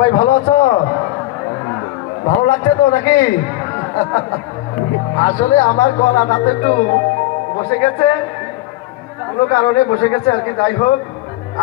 সবাই ভালো আছো? ভালো লাগছে তো নাকি? আসলে আমার গলাটা তো একটু বসে গেছে, কোনো কারণে বসে গেছে আর কি। যাই হোক,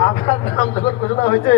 আমার নাম যখন ঘোষণা হয়েছে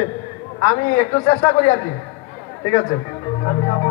আমি একটু চেষ্টা করি আর কি। ঠিক আছে, আমি যাবো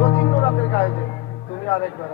রবীন্দ্রনাথের গায়ে। তুমি আরেকবার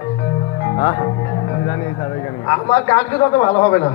জানি স্যার ওই গান আমার গান কিন্তু অত ভালো হবে না।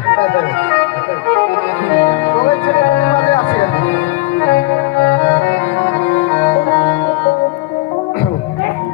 তবে ছেলেদের মাঝে আছি আর কি।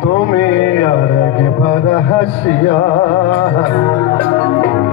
তুমি আর একবার হাসিয়া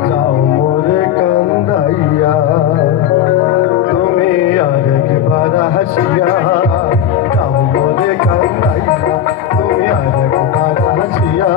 যাও মোরে কান্দাইয়া, তুমি আর একবার হাসিয়া যাও মোরে কান্দাইয়া, তুমি আর একবার হাসিয়া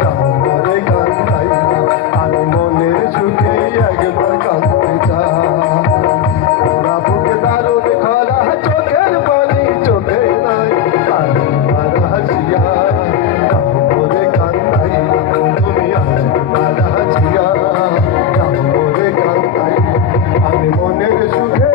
যাও মোরে কান্দাইয়া, আমি মনের সুখে একবার কাঁদতে চাই। ওরা বুকে দারুণ খরা, চোখের পানি চোখে নাই, আর হাসিয়া যাও মোরে কান্দাইয়া, তুমি আর একবার হাসিয়া যাও মোরে কান্দাইয়া, আমি মনের সুখে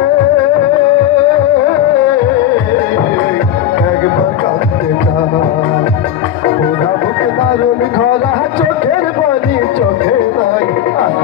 একবার কাঁদতে চাই। ওরা বুকে দারুণ খরা, চোখের পানি চোখে নাই, আর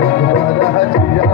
হাসিয়া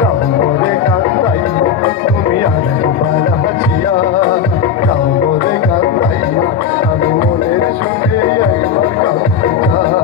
যাও মোরে কান্দাইয়া, তুমি আর হাসিয়া যাও মোরে কান্দাইয়া, আমি মনের সুখে একবার কাঁদতে চাই।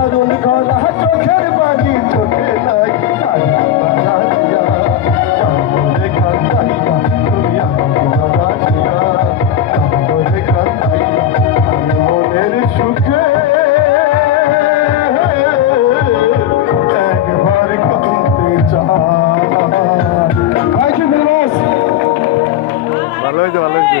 ভালো হয়েছে ভালো হয়েছে।